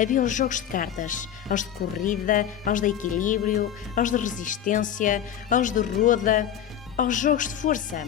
Havia os jogos de cartas, aos de corrida, aos de equilíbrio, aos de resistência, aos de roda, aos jogos de força.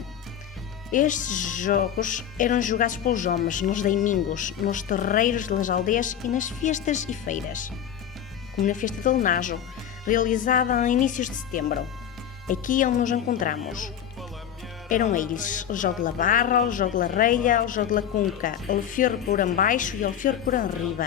Estes jogos eram jogados pelos homens nos domingos, nos terreiros das aldeias e nas festas e feiras, como na festa de Lenajo, realizada a inícios de setembro. Aqui é onde nos encontramos. Eram eles o jogo da barra, o jogo da relha, o jogo da cunca, o ferro por embaixo e o ferro por arriba.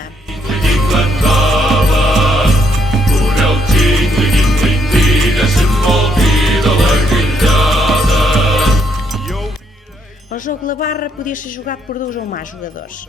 O jogo da barra podia ser jogado por 2 ou mais jogadores.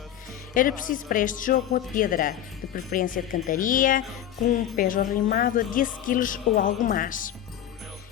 Era preciso para este jogo uma pedra, de preferência de cantaria, com um peso arrimado a 10 kg ou algo mais.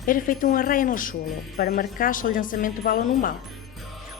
Era feita uma raia no solo, para marcar-se o lançamento de bola num balde.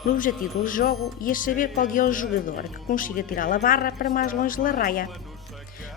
O objetivo do jogo ia saber qual é o jogador que consiga tirar a barra para mais longe da raia.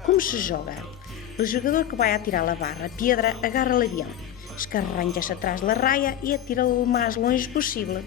Como se joga? O jogador que vai atirar a barra, a pedra, agarra-la bem, escarranca-se atrás da raia e atira-la o mais longe possível.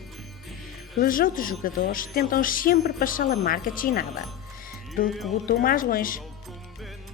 Os outros jogadores tentam sempre passar a marca destinada, do que botou mais longe.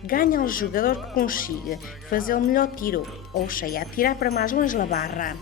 Ganha o jogador que consiga fazer o melhor tiro, ou seja, atirar para mais longe da barra.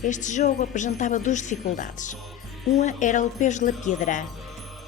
Este jogo apresentava 2 dificuldades. Uma era o peso da pedra,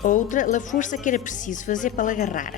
outra a força que era preciso fazer para agarrar.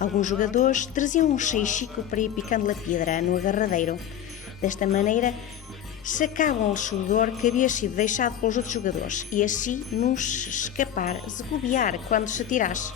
Alguns jogadores traziam um cheixico para ir picando a pedra no agarradeiro. Desta maneira, sacavam o jogador que havia sido deixado pelos outros jogadores e assim não se escapar, zegobiar quando se atirasse.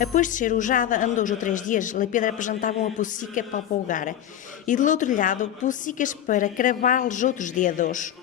Após de ser usada, em 2 ou 3 dias, a pedra apresentava uma pocica para polgar e do outro lado, pocicas para cravar os outros dedos.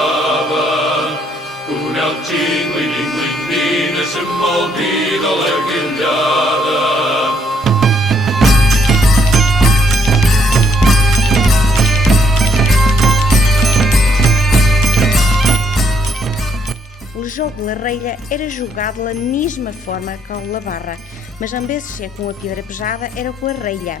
O jogo da relha era jogado da mesma forma que o da barra, mas em vez de ser com a pedra pesada, era com a relha,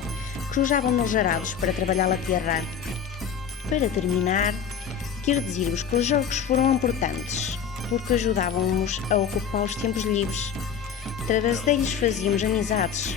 que usavam nos arados para trabalhar a terra. Para terminar, quero dizer-vos que os jogos foram importantes, porque ajudavam-nos a ocupar os tempos livres. Através deles fazíamos amizades.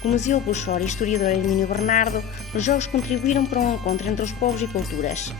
Como dizia o professor e historiador Hermínio Bernardo, os jogos contribuíram para um encontro entre os povos e culturas.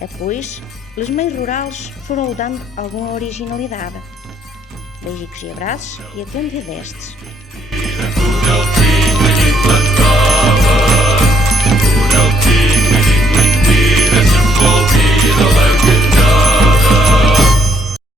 Depois, os meios rurais foram dando alguma originalidade. Beijos e abraços e até um dia destes.